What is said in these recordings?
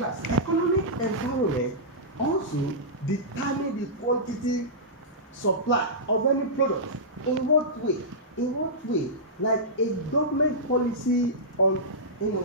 class. Economic environment also determine the quantity supply of any product. In what way? In what way? Like a government policy on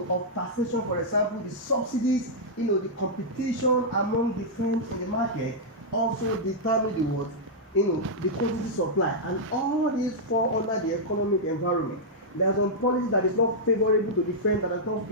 of taxation, for example, the subsidies, the competition among the firms in the market also determine the what? The quantity supply, and all these fall under the economic environment. There are some policies that is not favorable to the firm, that are not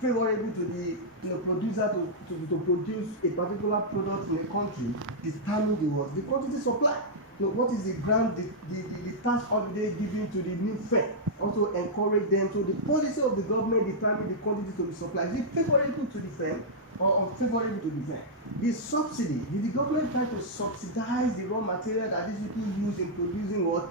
favorable to the producer to produce a particular product in a country, determine the what? The quantity supply. What is the grant, the tax holiday given to the new firm? Also encourage them. So the policy of the government determine the quantity to be supplied. Is it favorable to the firm or unfavorable to the firm? The subsidy, did the government try to subsidize the raw material that these people use in producing what?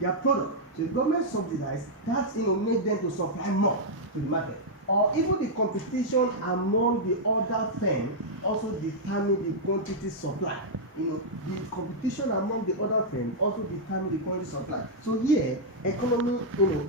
Their product. So the government subsidized that, made them to supply more to the market. Or even the competition among the other firms also determine the quantity supply. The competition among the other firms also determine the quantity supply. So here, economic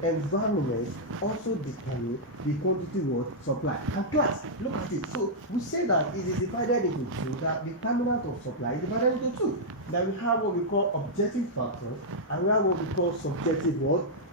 environment also determine the quantity supply. And class, look at it. So we say that it is divided into two, that the determinant of supply is divided into two. That we have what we call objective factors, and we have what we call subjective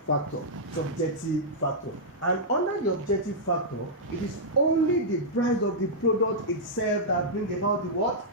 factor. Subjective factor. And under the objective factor, it is only the price of the product itself that brings about the what?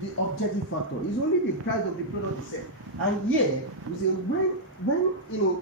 The objective factor is only the price of the product itself. And here we say when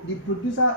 the producer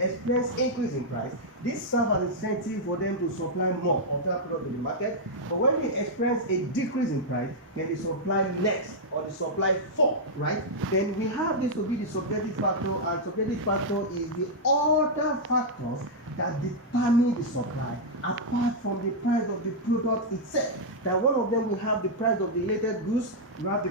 experience increase in price, this serves as incentive for them to supply more of that product in the market. But when they experience a decrease in price, then they supply less or they supply fall, right? Then we have this to be the subjective factor, and subjective factor is the other factors that determine the supply apart from the price of the product itself. That one of them, we have the price of the related goods, we have the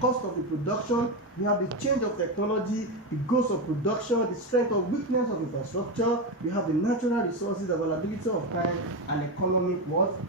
cost of the production, we have the change of technology, the cost of production, the strength or weakness of infrastructure, we have the natural resources, availability of time, and economic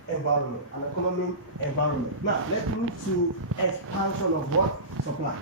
environment. An economic environment. Now let's move to expansion of supply.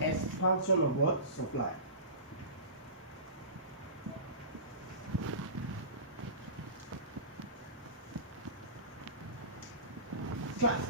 Expansion of supply.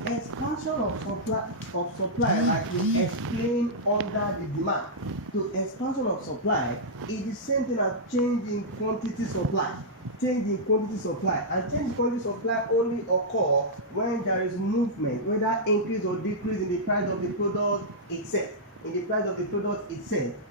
Expansion of supply, like we explained under the demand. So expansion of supply is the same thing as change in quantity supply. Change in quantity supply, and change in quantity supply only occur when there is movement, whether increase or decrease in the price of the product itself.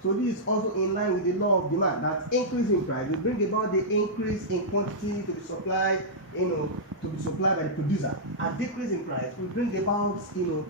So this is also in line with the law of demand, that increase in price will bring about the increase in quantity to be supplied, to be supplied by the producer. And decrease in price will bring about, the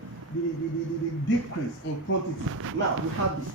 decrease in quantity. Now we have this.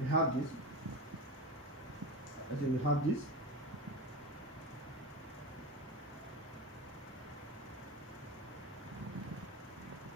We have this.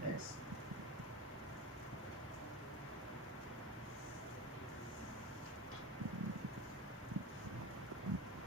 X.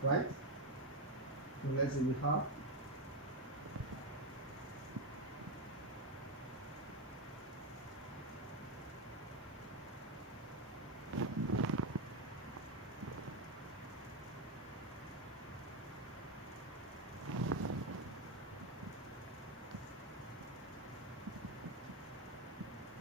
Right? So let's say we have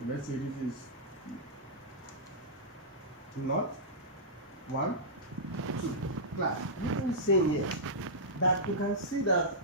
let's say this is not 1, 2. Class, you can see here that you can see that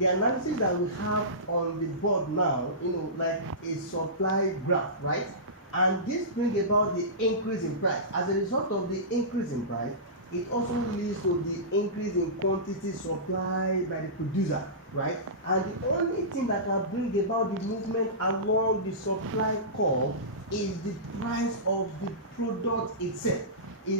the analysis that we have on the board now, like a supply graph, right? And this brings about the increase in price. As a result of the increase in price, it also leads to the increase in quantity supplied by the producer, right? And the only thing that can bring about the movement along the supply curve is the price of the product itself. So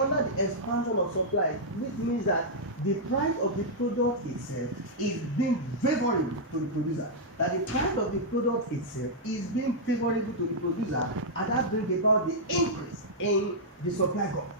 under the expansion of supply, which means that the price of the product itself is being favorable to the producer. That the price of the product itself is being favorable to the producer, and that brings about the increase in the supply curve.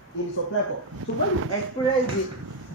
So when you experience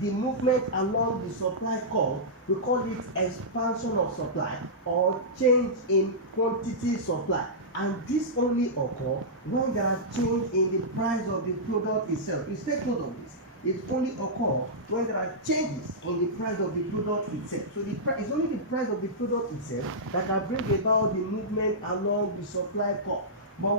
the movement along the supply curve, we call it expansion of supply or change in quantity supply. And this only occur when there are change in the price of the product itself. Please take note of this. It only occur when there are changes in the price of the product itself. So it's only the price of the product itself that can bring about the movement along the supply curve. But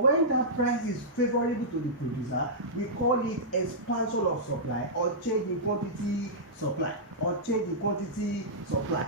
when that price is favorable to the producer, we call it expansion of supply or change in quantity supply or change in quantity supply.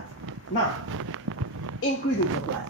Now, increase in supply.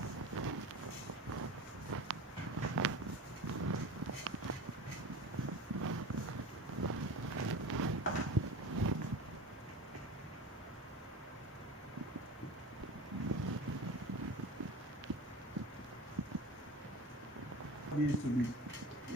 Is to be,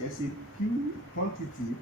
let's say, Q quantity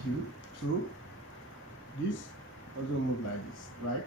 Q, so this also move like this, right?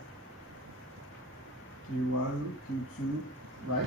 Q1, Q2, right?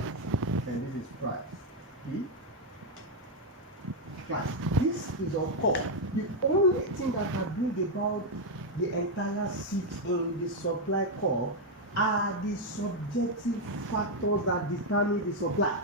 And this is price. P. Price. This is of course the only thing that can bring about the entire shift in the supply curve are the subjective factors that determine the supply.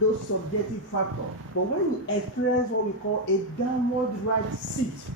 Those subjective factors. But when you experience what we call a downward right shift,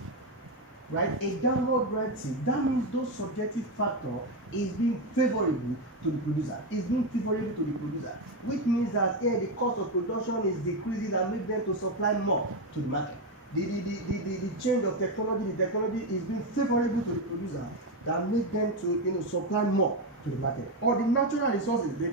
right? A downward right shift, that means those subjective factor is being favorable to the producer. Is being favorable to the producer, which means that here the cost of production is decreasing and make them to supply more to the market. The change of technology, the technology is being favorable to the producer that make them to supply more to the market. Or the natural resources, they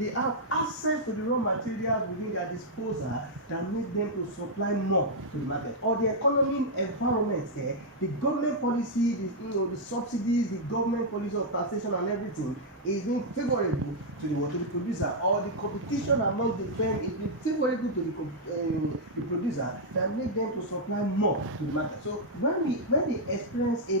have access to the raw materials within their disposal that make them to supply more to the market. Or the economic environment here, the government policy, the subsidies, the government policy of taxation and everything is being favorable to the producer, or the competition among the firm is being favorable to the producer that make them to supply more to the market. So when they experience a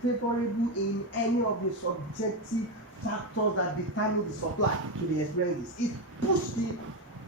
favorable in any of the subjective factors that determine the supply to the experience, it pushes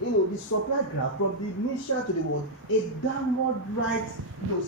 the supply graph from the initial to the what, a downward right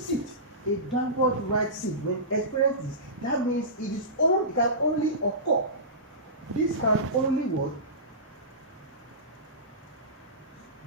shift. A downward right shift. When experience this, that means it can only occur. This can only what?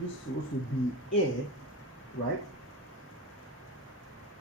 This supposed to be A, right?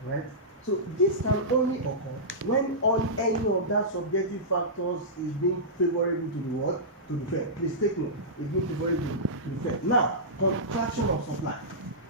Right? So this can only occur when on any of that subjective factors is being favorable to the what? To the firm. Please take note. It's being favorable to the firm. Now, contraction of supply.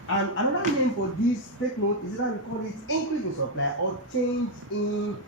And another name for this, take note, is that we call it increase in supply or change in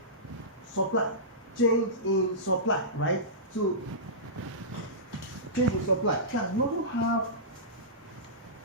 supply. Change in supply, right? So change in supply. Can we also have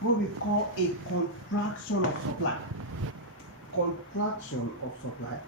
what we call a contraction of supply. Contraction of supply.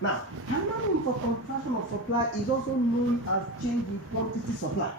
Now, another name for contraction of supply is also known as change in quantity supply.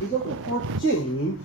It's also called change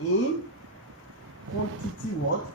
in quantity what?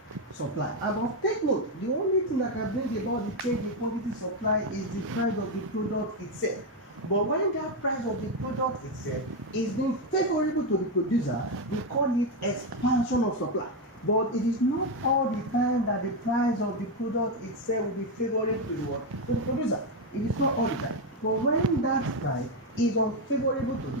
Supply. But take note, the only thing that can bring about the change in quantity supply is the price of the product itself. But when that price of the product itself is being favorable to the producer, we call it expansion of supply. But it is not all the time that the price of the product itself will be favorable to the what? To the producer. It is not all the time. But when that price is unfavorable to the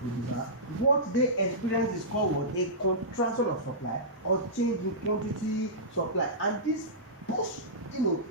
producer, what they experience is called what? A contraction of supply or change in quantity supply. And this push,